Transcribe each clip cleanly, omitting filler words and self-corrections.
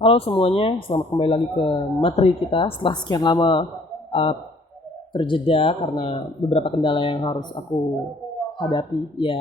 Halo semuanya, selamat kembali lagi ke materi kita setelah sekian lama uh, terjeda karena beberapa kendala yang harus aku hadapi. Ya,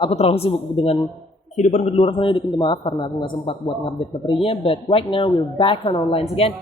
aku terlalu sibuk dengan kehidupan kedua rasanya, jadi minta maaf karena aku nggak sempat buat ngupdate materinya. But right now we're back on online again.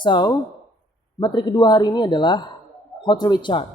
So, materi kedua hari ini adalah how to read chart.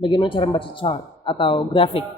Bagaimana cara membaca chart atau grafik.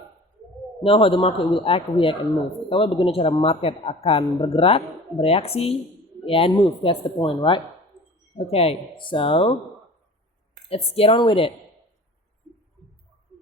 Know how the market will act, react, and move. Tahu bagaimana cara market akan bergerak, bereaksi, and move. That's the point, right? Okay, so let's get on with it.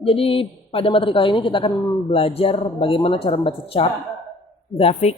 Jadi pada materi kali ini kita akan belajar bagaimana cara membaca chart, grafik,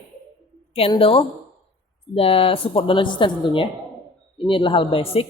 candle, dan support dan resistance tentunya. Ini adalah hal basic,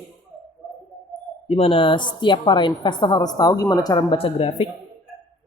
dimana setiap para investor harus tahu gimana cara membaca grafik.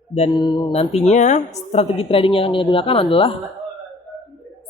Dan nantinya strategi trading yang akan kita gunakan adalah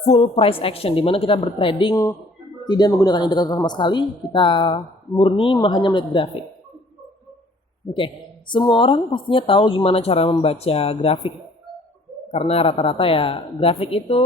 full price action, di mana kita bertrading tidak menggunakan indikator sama sekali, kita murni hanya melihat grafik. Oke, semua orang pastinya tahu gimana cara membaca grafik, karena rata-rata ya grafik itu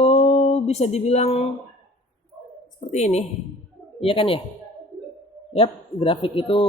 bisa dibilang seperti ini, iya kan ya? Yap, grafik itu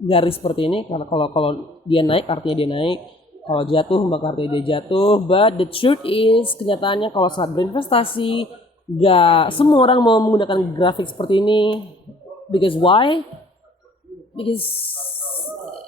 garis seperti ini, karena kalau dia naik artinya dia naik. Kalau jatuh maka artinya dia jatuh. But the truth is, kenyataannya kalau saat berinvestasi, gak semua orang mau menggunakan grafik seperti ini. Because why? Because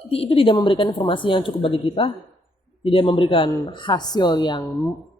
itu tidak memberikan informasi yang cukup bagi kita, tidak memberikan hasil yang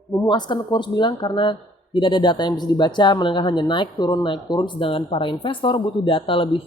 memuaskan, aku harus bilang, karena tidak ada data yang bisa dibaca, melainkan hanya naik turun. Sedangkan para investor butuh data lebih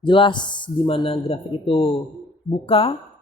jelas di mana grafik itu buka,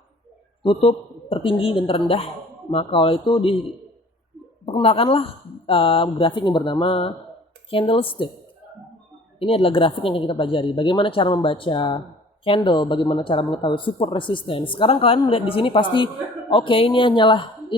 tutup, tertinggi dan terendah. Maka oleh itu diperkenalkanlah grafik yang bernama candlestick. Ini adalah grafik yang kita pelajari. Bagaimana cara membaca candle, bagaimana cara mengetahui support resistance. Sekarang kalian melihat di sini pasti oke, ini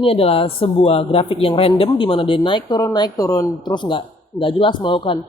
adalah sebuah grafik yang random di mana dia naik turun terus nggak jelas melakukan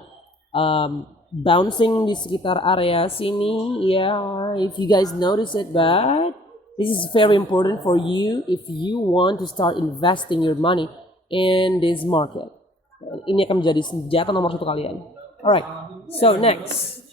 bouncing di sekitar area sini. If you guys notice it, but this is very important for you if you want to start investing your money in this market. Ini akan menjadi senjata nomor 1 kalian. Alright, so next.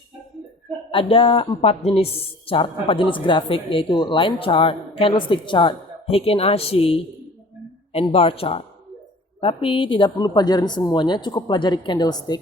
Ada 4 jenis chart, 4 jenis grafik, yaitu line chart, candlestick chart, Heikin Ashi, and bar chart. Tapi tidak perlu pelajarin semuanya, cukup pelajari candlestick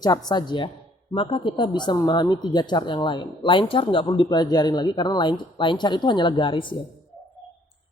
chart saja, maka kita bisa memahami 3 chart yang lain. Line chart nggak perlu dipelajarin lagi karena line chart itu hanyalah garis ya.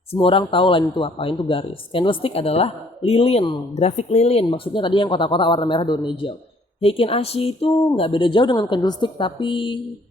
Semua orang tahu line itu apa, line itu garis. Candlestick adalah lilin, grafik lilin, maksudnya tadi yang kotak-kotak warna merah dan warna hijau. Heikin Ashi itu nggak beda jauh dengan candlestick, tapi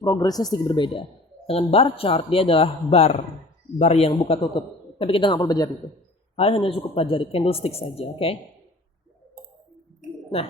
progresnya sedikit berbeda. Dengan bar chart dia adalah bar yang buka tutup. Tapi kita nggak perlu belajar itu. Kalian hanya cukup pelajari candlestick saja, oke? Nah,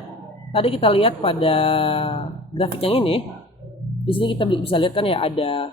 tadi kita lihat pada grafik yang ini, di sini kita bisa lihat kan ya ada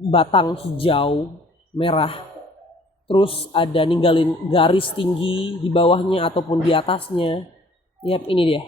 batang hijau, merah, terus ada ninggalin garis tinggi di bawahnya ataupun di atasnya. Yap, ini dia.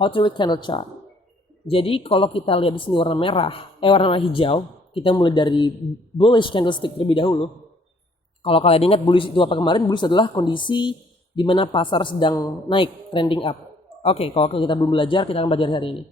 How to read candle chart. Jadi kalau kita lihat di sini warna warna hijau, kita mulai dari bullish candlestick terlebih dahulu. Kalau kalian ingat bullish itu apa kemarin? Bullish adalah kondisi di mana pasar sedang naik, trending up. Oke, kalau kita belum belajar, kita akan belajar hari ini.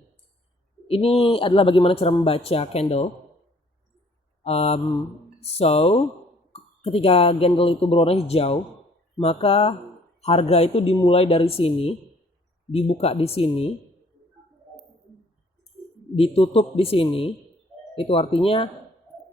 Ini adalah bagaimana cara membaca candle. So, ketika candle itu berwarna hijau, maka harga itu dimulai dari sini, dibuka di sini, ditutup di sini. Itu artinya,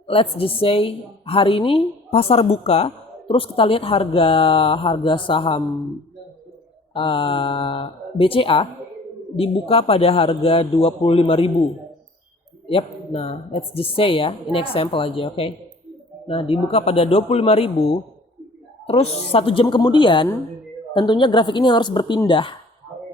let's just say hari ini pasar buka, terus kita lihat harga saham BCA dibuka pada harga 25.000. Yap, nah let's just say ya, ini example aja, oke? Nah, dibuka pada 25.000, terus 1 jam kemudian tentunya grafik ini harus berpindah.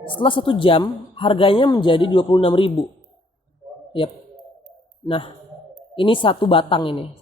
Setelah 1 jam harganya menjadi 26.000. Yap. Nah, ini satu batang ini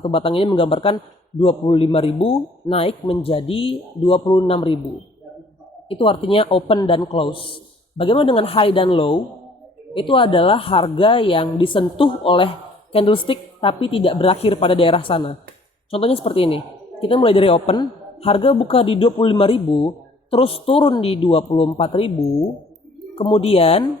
menggambarkan 25.000 naik menjadi 26.000. Itu artinya open dan close. Bagaimana dengan high dan low? Itu adalah harga yang disentuh oleh candlestick tapi tidak berakhir pada daerah sana. Contohnya seperti ini. Kita mulai dari open, harga buka di 25.000, terus turun di 24.000, kemudian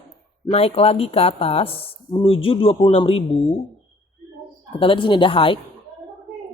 naik lagi ke atas menuju 26.000. Kita lihat di sini ada high,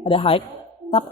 tapi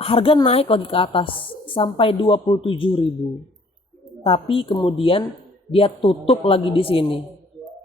harga naik lagi ke atas sampai 27.000. Tapi kemudian dia tutup lagi di sini,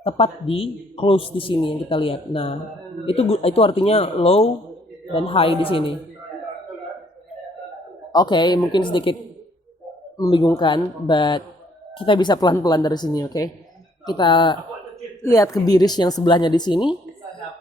tepat di close di sini yang kita lihat. Nah, itu artinya low dan high di sini. Oke, mungkin sedikit membingungkan, but kita bisa pelan-pelan dari sini, oke? Kita lihat ke biris yang sebelahnya di sini.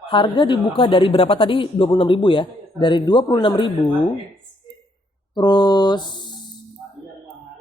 Harga dibuka dari berapa tadi? 26.000 ya. Dari 26.000 terus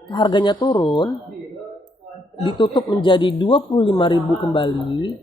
harganya turun, ditutup menjadi 25.000 kembali.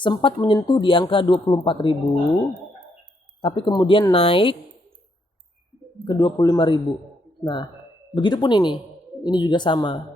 Sempat menyentuh di angka 24.000, tapi kemudian naik ke 25.000. Nah, begitupun ini juga sama.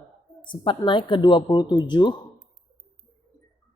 Sempat naik ke 27,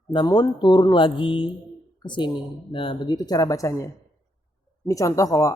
namun turun lagi ke sini. Nah, begitu cara bacanya. Ini contoh kalau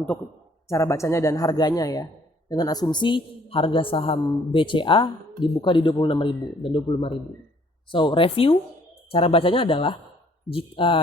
untuk cara bacanya dan harganya ya. Dengan asumsi harga saham BCA dibuka di 26.000 dan 25.000. So, review cara bacanya adalah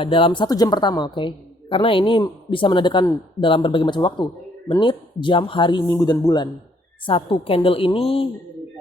dalam 1 jam pertama, oke? Karena ini bisa menandakan dalam berbagai macam waktu. Menit, jam, hari, minggu, dan bulan. Satu candle ini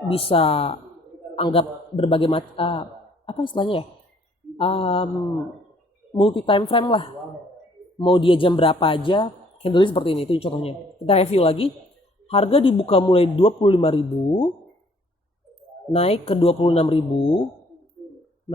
bisa anggap berbagai macam apa istilahnya ya? Multi time frame lah. Mau dia jam berapa aja, candle seperti ini. Itu contohnya. Kita review lagi. Harga dibuka mulai 25.000, naik ke 26.000,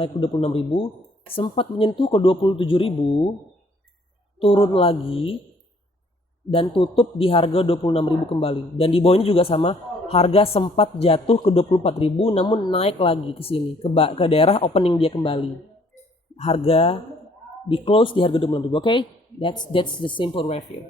sempat menyentuh ke 27.000, turun lagi dan tutup di harga 26.000 kembali. Dan di bawahnya juga sama, harga sempat jatuh ke 24.000 namun naik lagi ke sini, ke daerah opening dia kembali. Harga di close di harga 26.000. Okay? That's the simple review.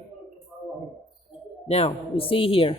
Now, we see here.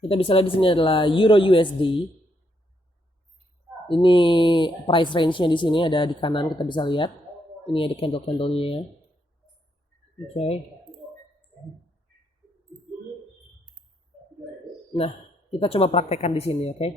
Kita bisa lihat di sini adalah Euro USD. Ini price range-nya di sini ada di kanan, kita bisa lihat. Ini ada candle-candlenya. Okay. Nah, kita coba praktekkan di sini, oke?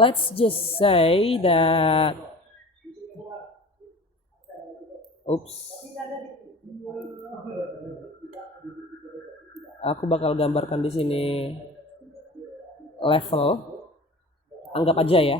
Let's just say that aku bakal gambarkan di sini level. Anggap aja ya.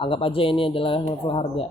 Anggap aja ini adalah level harga.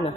Nah,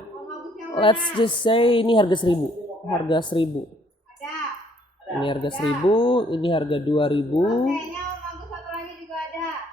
let's just say ini harga 1.000. Harga 1.000. Ini harga 1.000, ini harga 2.000.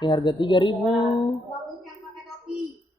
Ini harga 3.000.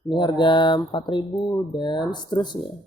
Ini harga 4.000 dan seterusnya.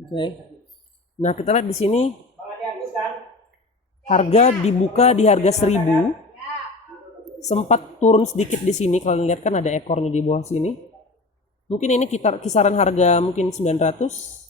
Oke. Nah, kita lihat di sini harga dibuka di harga 1.000. Sempat turun sedikit di sini, kalian lihat kan ada ekornya di bawah sini. Mungkin ini kisaran harga mungkin 900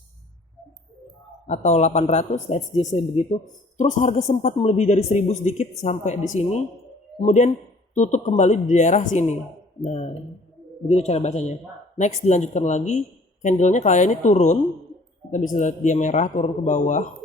atau 800, let's just say begitu. Terus harga sempat melebihi dari 1.000 sedikit sampai di sini, kemudian tutup kembali di daerah sini. Nah, begitu cara bacanya. Next, dilanjutkan lagi, candlenya kayak ini turun, kita bisa lihat dia merah turun ke bawah,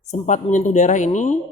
sempat menyentuh daerah ini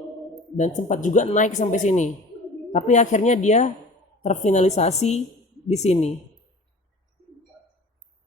dan sempat juga naik sampai sini. Tapi akhirnya dia terfinalisasi di sini.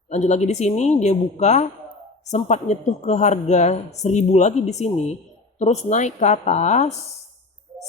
Lanjut lagi di sini, dia buka, sempat nyetuh ke harga 1.000 lagi di sini, terus naik ke atas,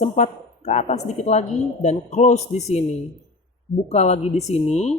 sempat ke atas sedikit lagi dan close di sini. Buka lagi di sini,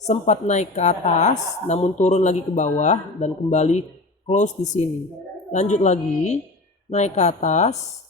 sempat naik ke atas, namun turun lagi ke bawah dan kembali close di sini. Lanjut lagi, naik ke atas,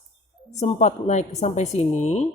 sempat naik sampai sini,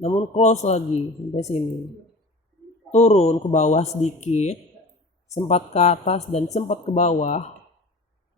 namun close lagi sampai sini. Turun ke bawah sedikit, sempat ke atas dan sempat ke bawah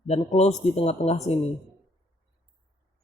dan close di tengah-tengah sini.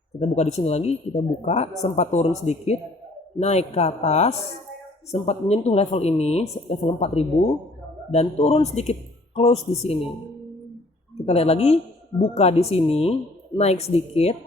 Kita buka di sini lagi, kita buka, sempat turun sedikit, naik ke atas, sempat menyentuh level ini, level 4.000 dan turun sedikit, close di sini. Kita lihat lagi, buka di sini, naik sedikit,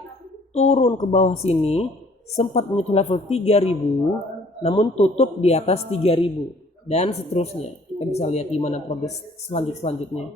turun ke bawah sini, sempat menyentuh level 3.000 namun tutup di atas 3.000 dan seterusnya. Kita kita bisa lihat gimana progres selanjutnya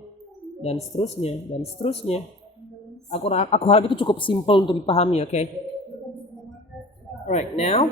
dan seterusnya. Aku harap itu cukup simple untuk dipahami, oke? Alright, now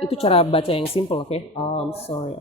itu cara baca yang simple, oke? I'm sorry.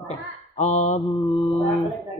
Okay.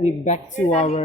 We back to our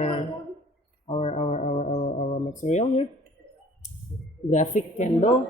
material here. Grafik candle.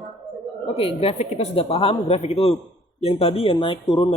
Oke, grafik kita sudah paham. Grafik itu yang tadi ya naik turun.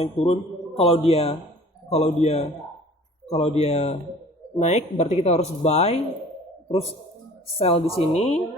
Kalau dia naik berarti kita harus buy, terus sell di sini,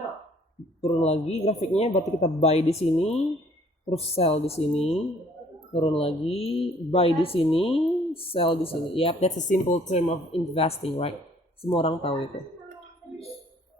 turun lagi grafiknya berarti kita buy di sini, terus sell di sini, turun lagi, buy di sini, sell di sini. Yep, that's a simple term of investing, right? Semua orang tahu itu.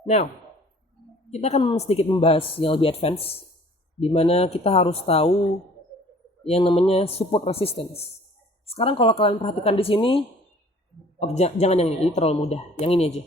Now, kita akan sedikit membahas yang lebih advance, di mana kita harus tahu yang namanya support resistance. Sekarang kalau kalian perhatikan di sini, jangan yang ini terlalu mudah, yang ini aja.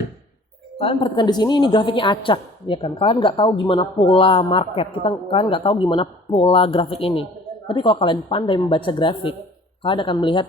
Kalian perhatikan di sini, ini grafiknya acak, ya kan? Kalian nggak tahu gimana pola market, kalian nggak tahu gimana pola grafik ini. Tapi kalau kalian pandai membaca grafik, kalian akan melihat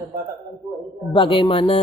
bagaimana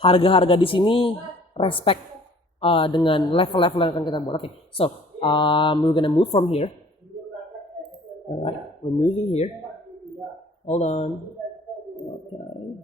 harga-harga di sini respect dengan level-level yang akan kita buat. Oke, so we're gonna move from here. Alright, we're moving here. Hold on. Okay.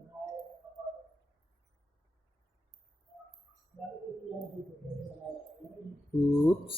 Oops.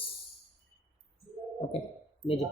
Oke, ini aja.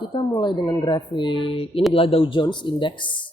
Kita mulai dengan grafik. Ini adalah Dow Jones Index.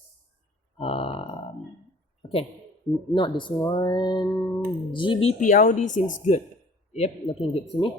Okay, not this one. GBP Audi seems good. Yep, looking good to me.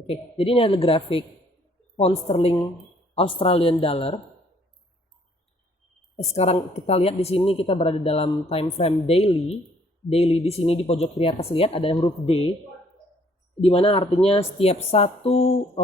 Oke, jadi ini adalah grafik pound sterling Australian dollar. Sekarang kita lihat di sini kita berada dalam time frame daily. Daily di sini di pojok kiri atas lihat ada huruf D, di mana artinya setiap satu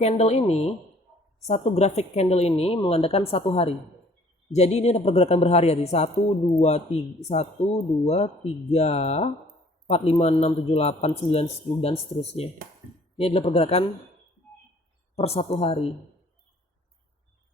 candle ini, satu grafik candle ini mengandalkan satu hari. Jadi ini ada pergerakan berhari-hari 1, 2, 3, 4, 5, 6, 7, 8, 9, 10 dan seterusnya. Ini adalah pergerakan per satu hari.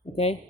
Oke.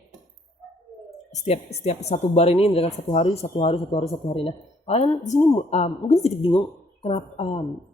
Setiap satu bar ini dengan satu hari. Nah, kalian di sini mungkin sedikit bingung kenapa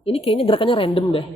ini kayaknya gerakannya random deh,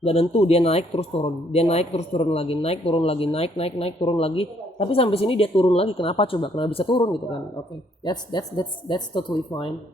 nggak tentu, dia naik terus turun, naik turun lagi, naik turun lagi, tapi sampai sini dia turun lagi. Kenapa bisa turun gitu kan? Oke, that's totally fine.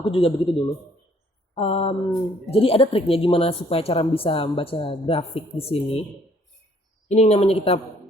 Aku juga begitu dulu. Jadi ada triknya gimana supaya cara bisa membaca grafik di sini. Ini yang namanya kita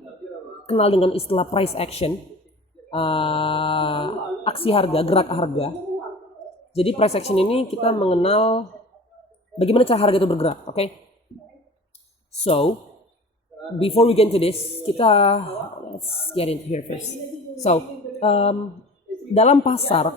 kenal dengan istilah price action, aksi harga, gerak harga. Jadi price action ini kita mengenal bagaimana cara harga itu bergerak, oke? So, before we get into this, let's get into here first. So, dalam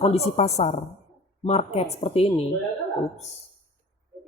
kondisi pasar, market seperti ini,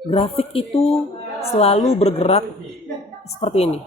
grafik itu selalu bergerak seperti ini.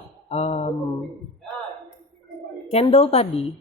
Candle tadi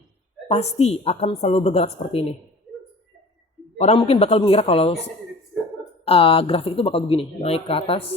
pasti akan selalu bergerak seperti ini. Orang mungkin bakal mengira kalau grafik itu bakal begini, naik ke atas,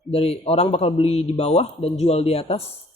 dari orang bakal beli di bawah dan jual di atas.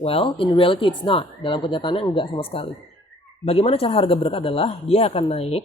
Well, in reality it's not. Dalam kenyataannya enggak sama sekali. Bagaimana cara harga bergerak adalah dia akan naik,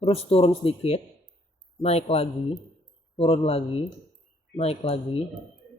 terus turun sedikit, naik lagi, turun lagi, naik lagi,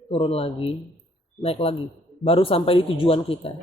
turun lagi, naik lagi. Baru sampai di tujuan kita.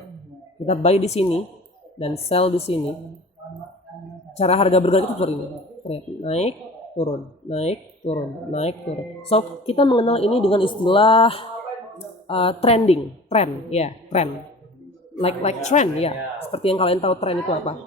Kita buy di sini dan sell di sini. Cara harga bergerak itu seperti ini. Naik, turun, naik, turun, naik, turun. So, kita mengenal ini dengan istilah trending, trend. Like trend, Seperti yang kalian tahu tren itu apa?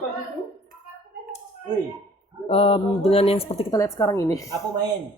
Dengan yang seperti kita lihat sekarang ini. Aku main.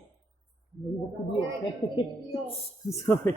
Sorry.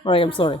Alright, I'm sorry.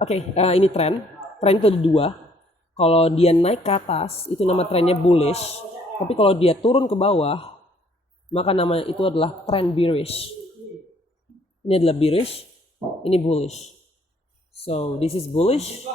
Oke, ini tren. Tren itu ada dua. Kalau dia naik ke atas, itu nama trennya bullish. Tapi kalau dia turun ke bawah, maka nama itu adalah tren bearish. Ini adalah bearish, ini bullish. So, this is bullish,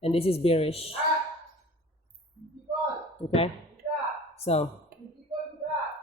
and this is bearish. Okay? So,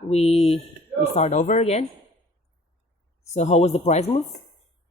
we start over again. So how was the price move?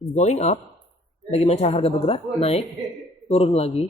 It's going up. Bagaimana cara harga bergerak? Naik, turun lagi,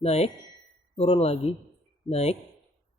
naik, turun lagi, naik,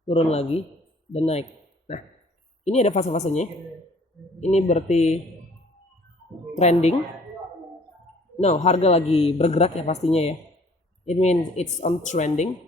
turun lagi, dan naik. Nah, ini ada fase-fasenya. Ini berarti trending. No, harga lagi bergerak ya pastinya ya. It means it's on trending.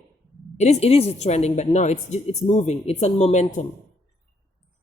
It is a trending, but no, it's moving. It's on momentum.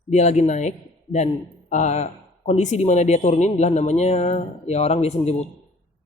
Dia lagi naik dan kondisi di mana dia turunin adalah namanya ya orang biasa menyebut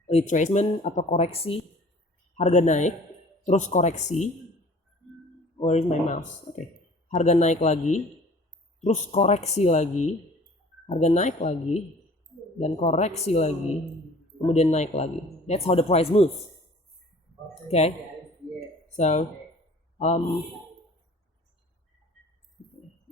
retracement atau koreksi. Harga naik, terus koreksi. Where is my mouse? Oke. Harga naik lagi, terus koreksi lagi. Harga naik lagi dan koreksi lagi, kemudian naik lagi. That's how the price moves. Okay. So,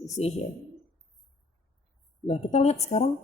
see here. Nah, kita lihat sekarang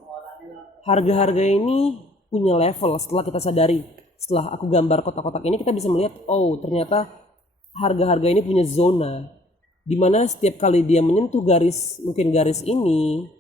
harga-harga ini punya level setelah kita sadari. Setelah aku gambar kotak-kotak ini kita bisa melihat, oh ternyata harga-harga ini punya zona di mana setiap kali dia menyentuh garis, mungkin garis ini,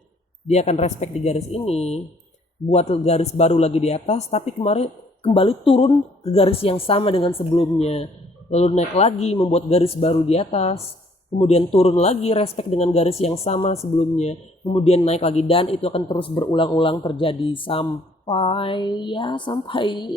dia akan respect di garis ini, buat garis baru lagi di atas, tapi kembali turun ke garis yang sama dengan sebelumnya, lalu naik lagi membuat garis baru di atas, kemudian turun lagi respect dengan garis yang sama sebelumnya, kemudian naik lagi, dan itu akan terus berulang-ulang terjadi sampai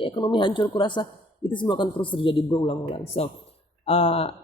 ekonomi hancur. Kurasa itu semua akan terus terjadi berulang-ulang. So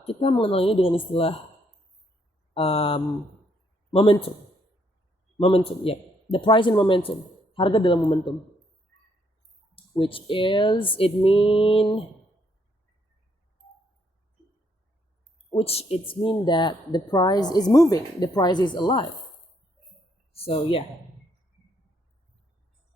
kita mengenal ini dengan istilah momentum, ya, yeah. The price in momentum, harga dalam momentum, which it mean that the price is moving, the price is alive. So yeah,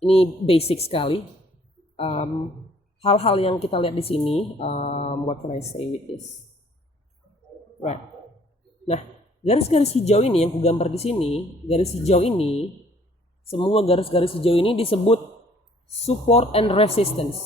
ini basic sekali. Hal-hal yang kita lihat di sini, what can I say with this? Right. Nah, garis-garis hijau ini yang kugambar di sini, garis hijau ini, semua garis-garis hijau ini disebut support and resistance.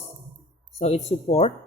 So it's support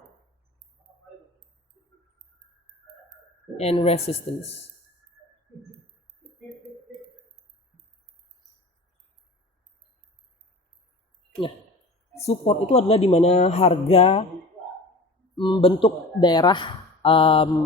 and resistance. Nah, support itu adalah di mana harga membentuk daerah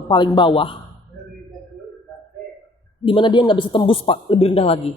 paling bawah, di mana dia nggak bisa tembus lebih rendah lagi.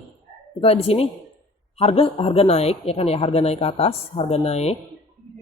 Kita lihat di sini harga naik, ya kan ya, harga naik ke atas, harga naik,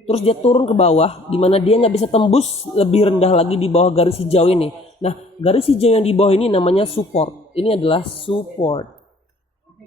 terus dia turun ke bawah, di mana dia nggak bisa tembus lebih rendah lagi di bawah garis hijau ini. Nah, garis hijau yang di bawah ini namanya support. Ini adalah support.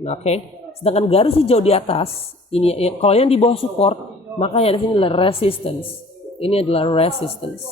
Nah, oke. Sedangkan garis hijau di atas ini, kalau yang di bawah support, makanya di sini adalah resistance. Ini adalah resistance.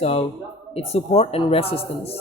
So, it's support and resistance.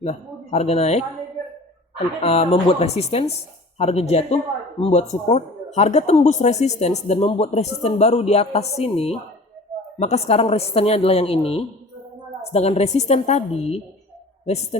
Nah, harga naik membuat resistance, harga jatuh membuat support, harga tembus resistance dan membuat resisten baru di atas sini, maka sekarang resistennya adalah yang ini. Sedangkan resisten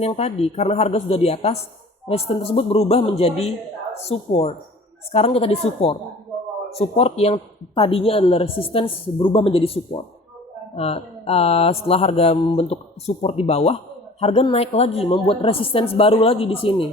yang tadi karena harga sudah di atas, resisten tersebut berubah menjadi support. Sekarang kita di support. Support yang tadinya adalah resistance berubah menjadi support. Setelah harga membentuk support di bawah, harga naik lagi membuat resistance baru lagi di sini.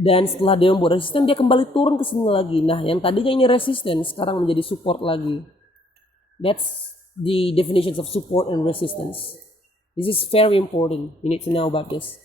Dan setelah dia membuat resistance, dia kembali turun ke sini lagi. Nah, yang tadinya ini resistance sekarang menjadi support lagi. That's the definitions of support and resistance. This is very important. You need to know about this.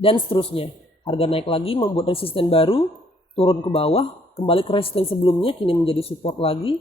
Dan seterusnya, harga naik lagi membuat resisten baru, turun ke bawah, kembali ke resisten sebelumnya, kini menjadi support lagi,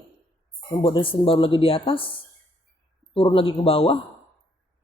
membuat resisten baru lagi di atas, turun lagi ke bawah,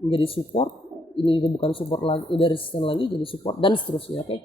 menjadi support, ini juga bukan support lagi, udah resisten lagi jadi support, dan seterusnya. Okay?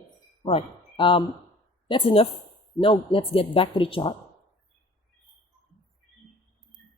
Alright, that's enough. Now let's get back to the chart.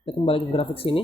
Kita kembali ke grafik sini.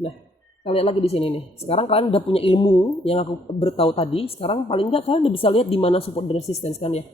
Nah, kita lihat lagi di sini nih. Sekarang kalian udah punya ilmu yang aku beritahu tadi. Sekarang paling nggak kalian udah bisa lihat di mana support dan resistance kan ya.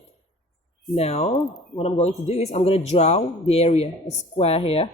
Now, what I'm going to do is I'm going to draw the area, a square here.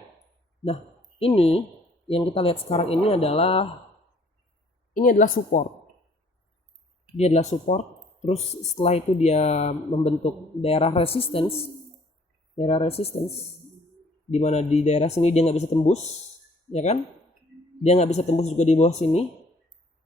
Nah, ini yang kita lihat sekarang ini adalah support. Dia adalah support. Terus setelah itu dia membentuk daerah resistance, di mana di daerah sini dia nggak bisa tembus, ya kan? Dia nggak bisa tembus juga di bawah sini.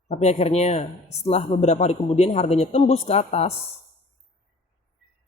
Tapi akhirnya setelah beberapa hari kemudian harganya tembus ke atas,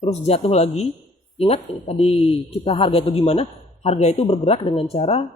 terus jatuh lagi. Ingat tadi kita harga itu gimana? Harga itu bergerak dengan cara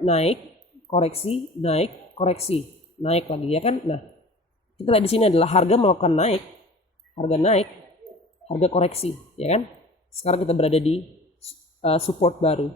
naik, koreksi, naik, koreksi, naik lagi ya kan? Nah, kita lihat di sini adalah harga melakukan naik, harga koreksi, ya kan? Sekarang kita berada di support baru.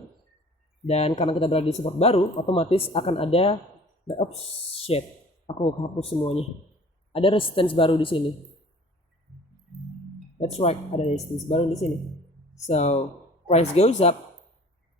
Dan karena kita berada di support baru, otomatis akan ada aku hapus semuanya. Ada resistance baru di sini. That's right, ada resistance baru di sini. So, price goes up,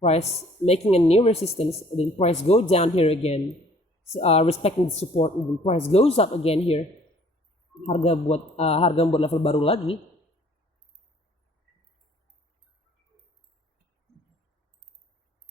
price making a new resistance, then price go down here again, respecting the support, then price goes up again here. Harga buat level baru lagi.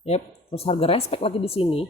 Yep, terus harga respect lagi di sini.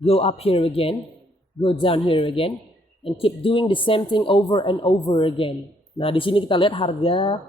Go up here again, go down here again, and keep doing the same thing over and over again. Nah, di sini kita lihat harga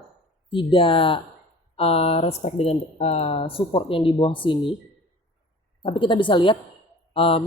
tidak respect dengan support yang di bawah sini. Tapi kita bisa lihat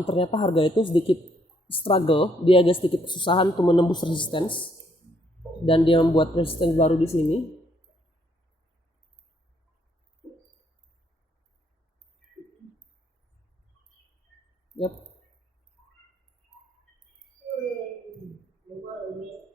ternyata harga itu sedikit struggle, dia agak sedikit kesusahan untuk menembus resistance dan dia membuat resistance baru di sini. Yep.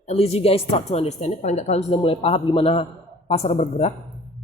At least you guys start to understand it. Paling nggak kalian sudah mulai paham gimana pasar bergerak.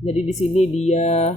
Jadi di sini dia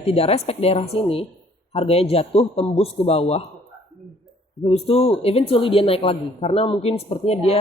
tidak respect daerah sini, harganya jatuh tembus ke bawah. Habis itu eventually dia naik lagi karena mungkin sepertinya dia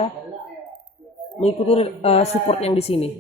mengikuti support yang di sini.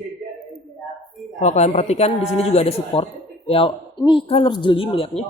Kalau kalian perhatikan di sini juga ada support. Ya, ini kalian harus jeli melihatnya.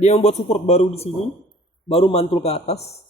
Dia membuat support baru di sini, baru mantul ke atas.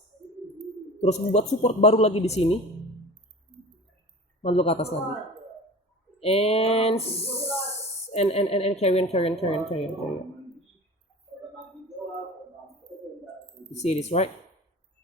Terus membuat support baru lagi di sini, mantul ke atas lagi. And carry on. You see this, right?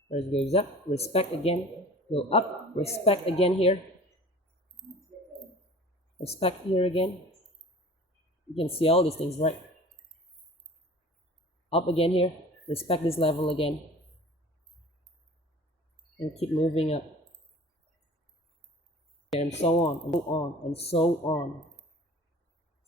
Price goes up, respect again, go up, respect again here, respect here again. You can see all these things, right? Up again here, respect this level again, and keep moving up, and so on.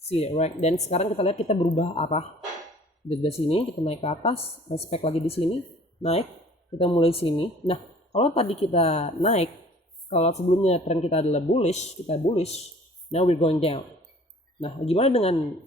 See that, right? Dan sekarang kita lihat kita berubah apa? Dari sini kita naik ke atas, respect lagi di sini, naik, kita mulai sini. Nah, kalau tadi kita naik, kalau sebelumnya tren kita adalah bullish, kita bullish, now we're going down. Nah, gimana dengan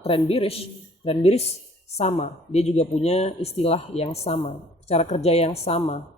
tren bearish? Tren bearish sama, dia juga punya istilah yang sama, cara kerja yang sama.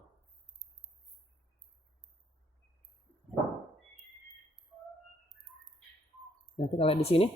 Nah, kita lihat di sini,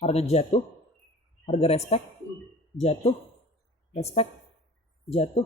harga jatuh, harga respect, jatuh, respect, jatuh,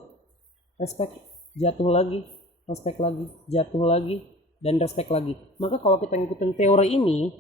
respect, jatuh lagi, respect lagi, jatuh lagi, dan respect lagi. Maka kalau kita ngikutin teori ini,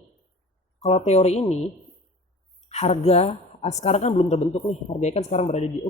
harga sekarang kan belum terbentuk nih, harganya kan sekarang berada di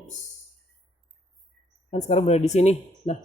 sekarang berada di sini. Nah,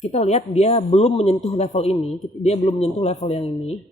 kita lihat dia belum menyentuh level ini, dia belum menyentuh level yang ini.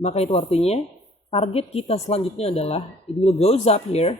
Maka itu artinya target kita selanjutnya adalah it will goes up here,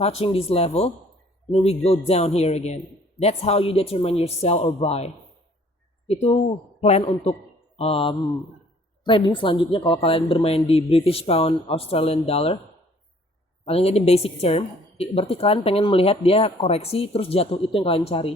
touching this level, and we go down here again. That's how you determine your sell or buy. Itu plan untuk trading selanjutnya kalau kalian bermain di British Pound, Australian Dollar. Paling nggak di basic term, berarti kalian pengen melihat dia koreksi terus jatuh, itu yang kalian cari.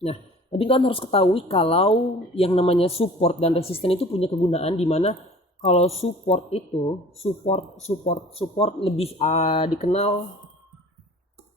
Nah, tapi kalian harus ketahui kalau yang namanya support dan resisten itu punya kegunaan di mana kalau support itu support lebih dikenal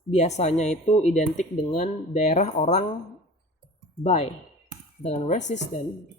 biasanya itu identik dengan daerah orang buy, dengan resisten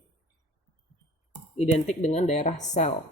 identik dengan daerah sell.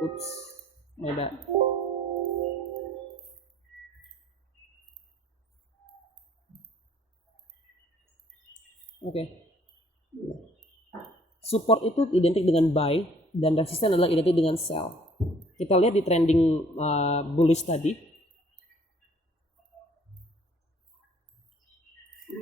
Oops, my bad. Oke. Support itu identik dengan buy dan resisten adalah identik dengan sell. Kita lihat di trending bullish tadi.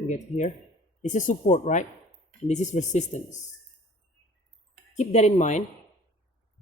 Get here. This is support, right? And this is resistance. Keep that in mind.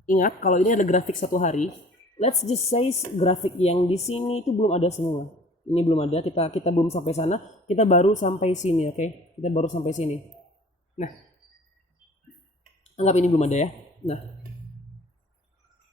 Ingat, kalau ini ada grafik satu hari, let's just say grafik yang di sini itu belum ada semua. Ini belum ada, kita belum sampai sana, kita baru sampai sini, oke? Kita baru sampai sini. Nah, anggap ini belum ada ya. Nah,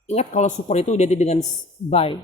ingat kalau support itu identik dengan buy.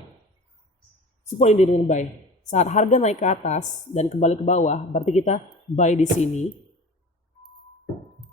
Support identik dengan buy. Saat harga naik ke atas dan kembali ke bawah, berarti kita buy di sini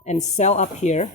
and sell up here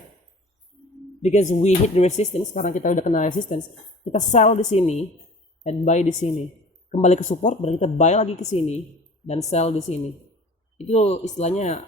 because we hit the resistance. Karena kita udah kena resistance, kita sell di sini dan buy di sini. Kembali ke support, berarti kita buy lagi ke sini dan sell di sini. Itu istilahnya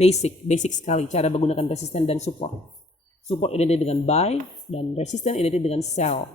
basic sekali cara menggunakan resisten dan support. Support identik dengan buy dan resisten identik dengan sell.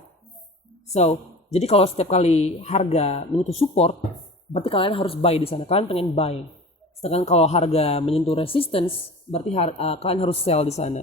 So, jadi kalau setiap kali harga menyentuh support, berarti kalian harus buy di sana. Kalian pengen buy. Sedangkan kalau harga menyentuh resistance, berarti kalian harus sell di sana.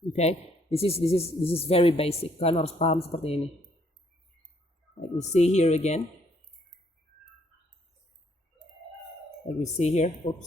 Okay? This is very basic. Kalian harus paham seperti ini. Like we see here again. Like we see here. Oops.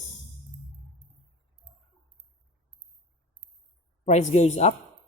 Price goes up,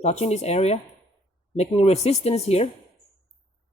touching this area, making resistance here.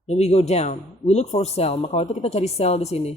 Then we go down. We look for sell. Maka waktu kita cari sell di sini.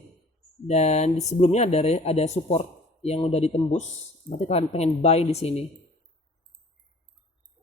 Dan di sebelumnya ada support yang udah ditembus. Berarti kalian pengen buy di sini.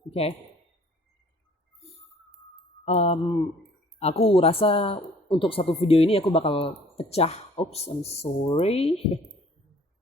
Oke. Okay. Aku rasa untuk satu video ini aku bakal pecah. Oops, I'm sorry.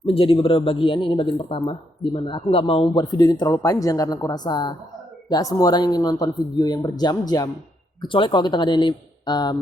Menjadi beberapa bagian. Ini bagian pertama. Dimana aku nggak mau buat video ini terlalu panjang karena aku rasa nggak semua orang ingin nonton video yang berjam-jam. Kecuali kalau kita ngadain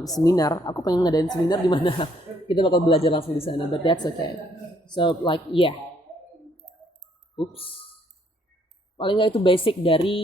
seminar. Aku pengen ngadain seminar di mana kita bakal belajar langsung di sana. But that's okay. So like yeah. Oops. Paling nggak itu basic dari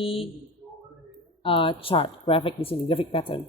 chart, graphic di sini, graphic pattern.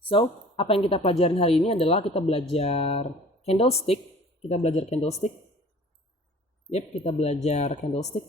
So, apa yang kita pelajarin hari ini adalah kita belajar candlestick. Kita belajar candlestick. Yep, kita belajar candlestick.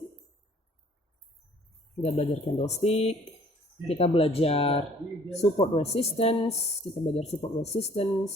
Kita belajar candlestick. Kita belajar support resistance. Kita belajar support resistance.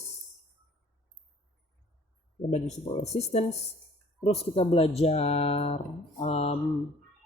Kita belajar support resistance. Terus kita belajar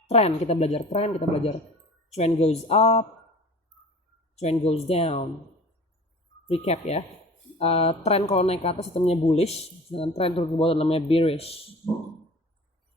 trend. Kita belajar trend. Kita belajar trend goes up, trend goes down. Recap ya. Trend kalau naik ke atas itu namanya bullish, sedangkan trend turun ke bawah namanya bearish.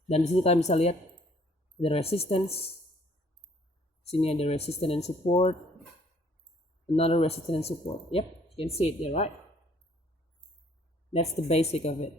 Dan di sini kalian bisa lihat ada resistance. Sini ada resistance and support. Another resistance and support. Yep, you can see it there, right? That's the basic of it.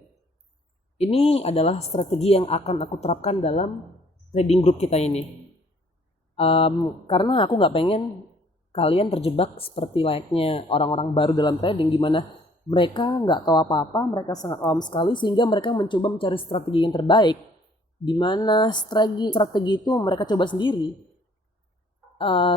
Ini adalah strategi yang akan aku terapkan dalam trading group kita ini. Karena aku nggak pengen kalian terjebak seperti layaknya orang-orang baru dalam trading, di mana mereka nggak tahu apa-apa, mereka sangat awam sekali sehingga mereka mencoba mencari strategi yang terbaik, di mana strategi itu mereka coba sendiri,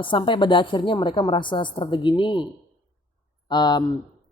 sampai pada akhirnya mereka merasa strategi ini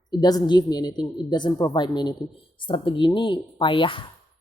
it doesn't give me anything, it doesn't provide me anything. Strategi ini payah,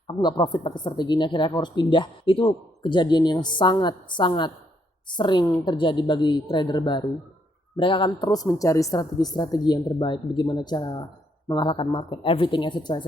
aku nggak profit pakai strategi ini, akhirnya aku harus pindah. Itu kejadian yang sangat sering terjadi bagi trader baru. Mereka akan terus mencari strategi-strategi yang terbaik, bagaimana cara mengalahkan market, everything, etc.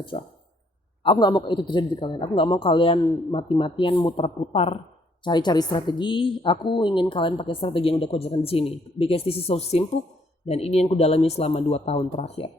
Aku nggak mau itu terjadi di kalian. Aku nggak mau kalian mati-matian muter-putar cari-cari strategi. Aku ingin kalian pakai strategi yang udah aku ajarkan di sini, because this is so simple, dan ini yang aku dalami selama 2 tahun terakhir.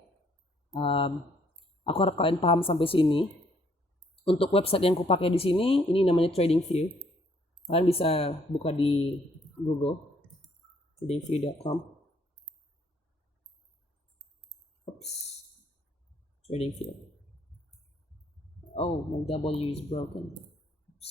Aku harap kalian paham sampai sini. Untuk website yang aku pakai di sini, ini namanya TradingView. Kalian bisa buka di Google, tradingview.com. Oops, TradingView. Oh, my W is broken. Oops.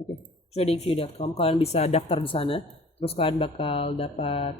Okay, tradingview.com. Kalian bisa daftar di sana. Terus kalian bakal dapat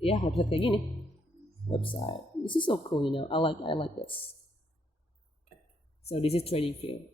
website kayak gini. Website. This is so cool, you know. I like this. So this is TradingView.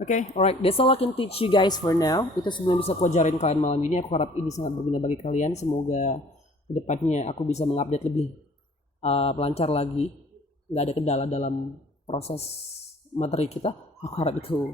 Okay, alright, that's all I can teach you guys for now. Itu sebelum bisa aku ajarin kalian malam ini. Aku harap ini sangat berguna bagi kalian. Semoga kedepannya aku bisa mengupdate lebih lancar lagi. Nggak ada kendala dalam proses materi kita. Aku harap itu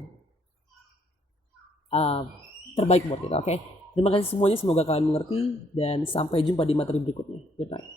terbaik buat kita, oke? Terima kasih semuanya, semoga kalian mengerti. Dan sampai jumpa di materi berikutnya. Good night.